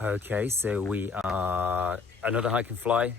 Okay, so we are another hike and fly.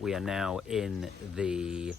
We are now in the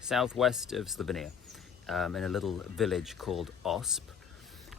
southwest of Slovenia, in a little village called Osp.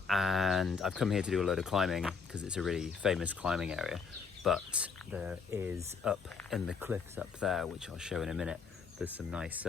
And I've come here to do a load of climbing because it's a really famous climbing area. But there is up in the cliffs up there, which I'll show in a minute, there's some nice,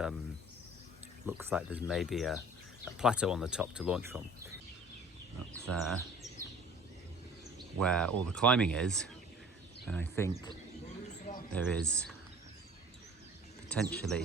looks like there's maybe a plateau on the top to launch from. Up there, where all the climbing is, and I think there is potentially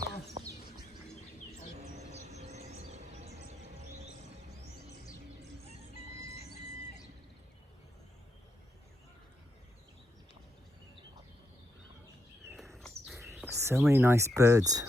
so many nice birds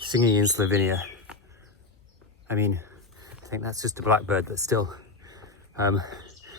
singing in Slovenia. I mean, I think that's just a blackbird, but still,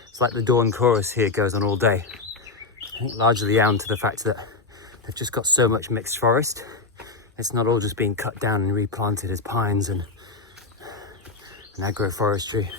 it's like the dawn chorus here goes on all day. I think largely down to the fact that they've just got so much mixed forest. It's not all just being cut down and replanted as pines and agroforestry.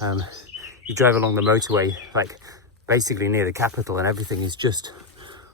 You drive along the motorway, like basically near the capital, and everything is just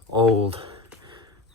old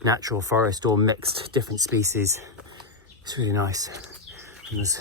natural forest, all mixed, different species. It's really nice. And there's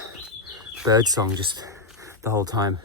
bird song just the whole time.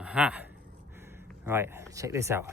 Aha! Right, check this out.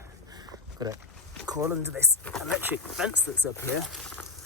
I've got to crawl under this electric fence that's up here.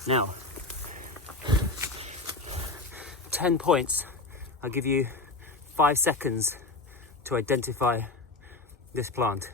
Now, 10 points. I'll give you 5 seconds to identify this plant.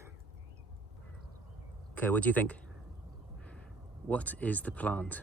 Okay, what do you think? What is the plant?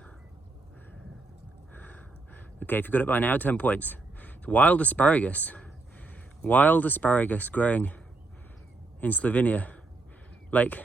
Okay, if you've got it by now, 10 points. It's wild asparagus. Wild asparagus growing in Slovenia. Like,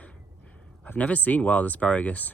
I've never seen wild asparagus.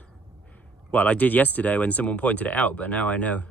Well, I did yesterday when someone pointed it out, but now I know.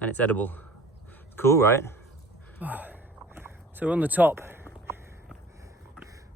And it's edible. Cool, right? So we're on the top.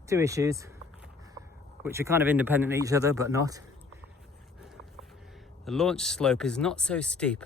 2 issues, which are kind of independent of each other, but not. The launch slope is not so steep.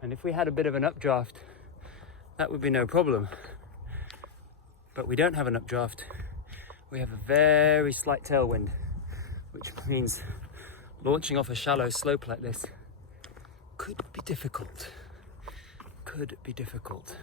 And if we had a bit of an updraft, that would be no problem. But we don't have an updraft. We have a very slight tailwind, which means launching off a shallow slope like this could be difficult. Could be difficult.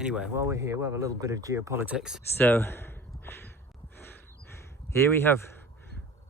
Anyway, while we're here, we'll have a little bit of geopolitics. So here we have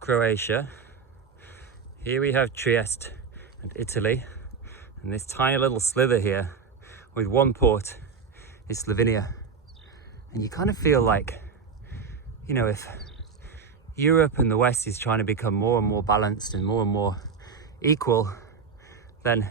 Croatia. Here we have Trieste and Italy. And this tiny little slither here with one port is Slovenia. And you kind of feel like, you know, if Europe and the West is trying to become more and more balanced and more equal, then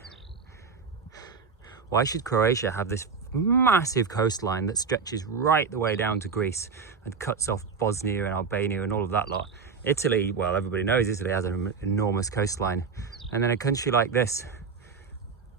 why should Croatia have this massive coastline that stretches right the way down to Greece and cuts off Bosnia and Albania and all of that lot? Italy, well, everybody knows Italy has an enormous coastline. And then a country like this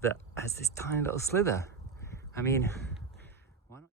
that has this tiny little slither. I mean, why not?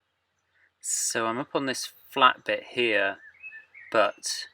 So I'm up on this flat bit here, but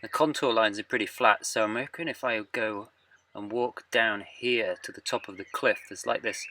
the contour lines are pretty flat, so I'm reckon if I go and walk down here to the top of the cliff, there's like this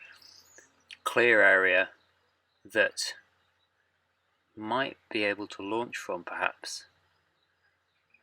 clear area that might be able to launch from, perhaps.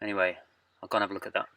Anyway, I'll go and have a look at that.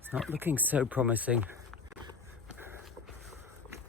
It's not looking so promising,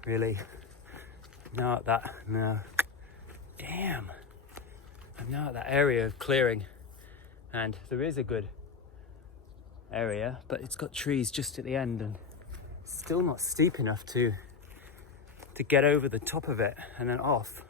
really. Now at that, no. Damn. I'm now at that area of clearing, and there is a good area, but it's got trees just at the end and still not steep enough to get over the top of it and then off.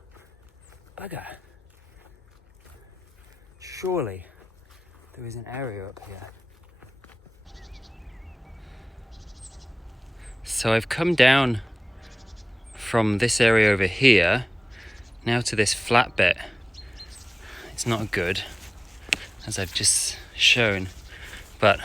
Bugger. Surely there is an area up here. So I've come down from this area over here now to this flat bit. It's not good, as I've just shown, but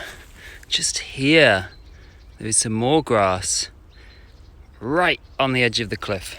just here there is some more grass right on the edge of the cliff.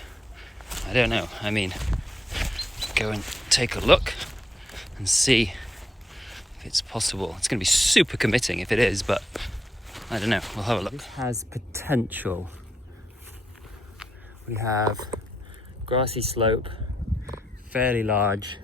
I don't know, I mean, go and take a look and see if it's possible. It's going to be super committing if it is, but I don't know, we'll have a look. This has potential. We have grassy slope, fairly large,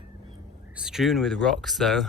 strewn with rocks though,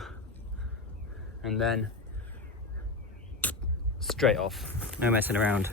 and then straight off, no messing around.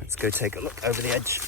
Let's go take a look over the edge.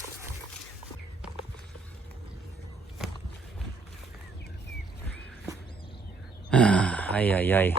Ay, ay, ay.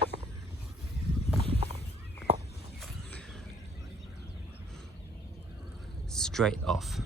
Straight off.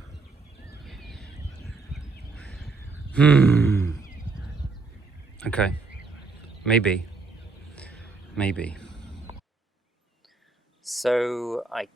Okay. Maybe. So I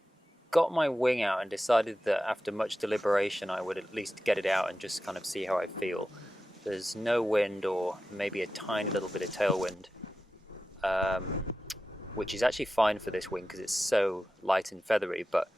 got my wing out and decided that after much deliberation I would at least get it out and just kind of see how I feel. There's no wind, or maybe a tiny little bit of tailwind, which is actually fine for this wing because it's so light and feathery. But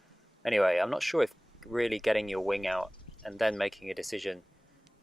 anyway, I'm not sure if really getting your wing out and then making a decision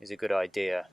is a good idea.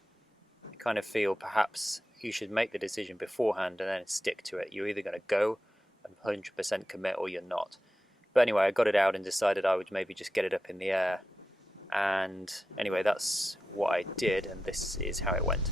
I kind of feel perhaps you should make the decision beforehand and then stick to it. You're either going to go and 100% commit or you're not. But anyway, I got it out and decided I would maybe just get it up in the air. And anyway, that's what I did, and this is how it went.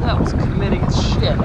That was committing as shit.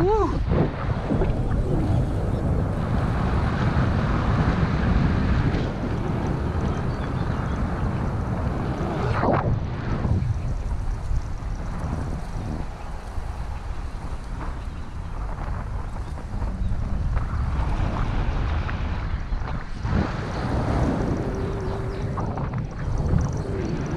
Woo!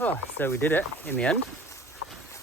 Oh, so we did it in the end,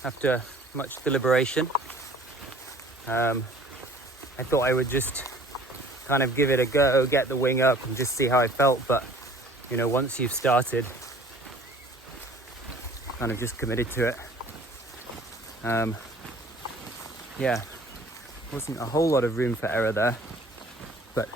after much deliberation. I thought I would just kind of give it a go, get the wing up and just see how I felt, but you know, once you've started, kind of just committed to it. Yeah, wasn't a whole lot of room for error there, but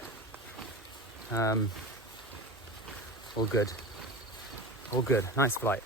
all good, nice flight.